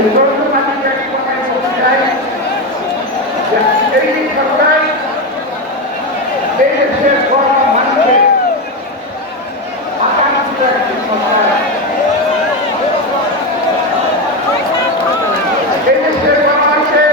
এই জনগণকে এক কথায় বলতে চাই যে এই সরকার এই দেশের বড় মানুষের আকাঙ্ক্ষিত একটি সরকার, এই দেশের বড় মানুষের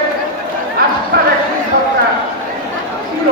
আস্থার একটি সরকার ছিল।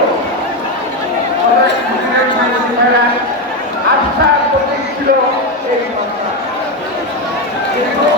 আস্থার প্রতীক ছিল এই সরকার, কিন্তু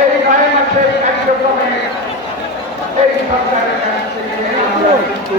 এই 9 মাসের কার্যক্রমে এই সরকারের কাছ থেকে আমরা কিন্তু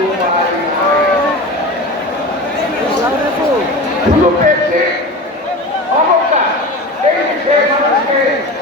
শুরু পেয়েছি অবজ্ঞা। এই দেশের মানুষকে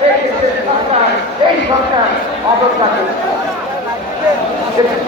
এই দেশের সরকার, এই সরকার অবজ্ঞা করছে।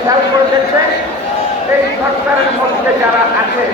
খেয়াল করে দেখবেন এই সরকারের মধ্যে যারা আছে,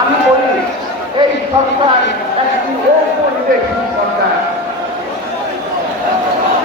আমি বলি এই সরকার একটি ঔপনিবেশিক সরকার।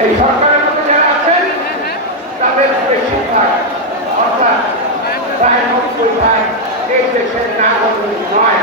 এই সরকারের মধ্যে যারা আছেন তাদের বেশিরভাগ অর্থাৎ প্রায় 90% এই দেশের নাগরিক নয়।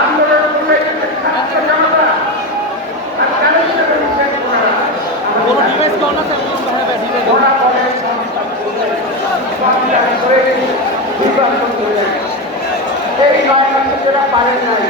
আন্দোলন করলে ছাত্র জনতা আর তাদের সাথে বিশ্বাস করা ওরা বলে এই 9 মাসেরা পারেন নাই,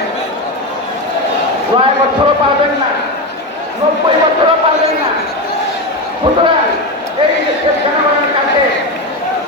9 বছরও পারবেন না, 90 বছরও পারবেন না। সুতরাং এই দেশের জনগণের কাছে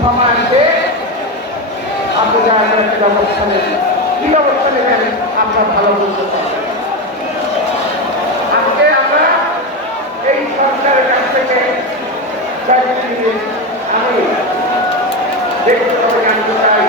সমাজে আপনারা ব্যবস্থা নেবেন, কি ব্যবস্থা নেবেন আমরা ভালো বলতে পারি। আজকে আমরা এই সরকারের কাছ থেকে আমি ব্যক্তিগত জানতে চাই।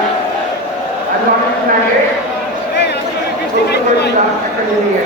আমি অনেকদিন আগে একটা নিয়ে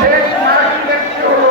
শেষ নাগরিক ব্যক্তি হল,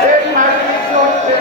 শেষ নাগরিক হচ্ছে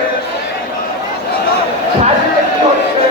স্বাধীন ব্যক্তি হচ্ছে,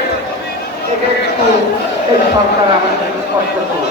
এটা একটু এই সরকার আমাদের স্পষ্ট করবে।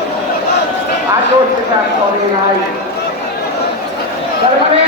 আজও সেটা করে নাই। তার মানে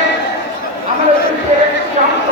আমাদের দেশের একটি অংশ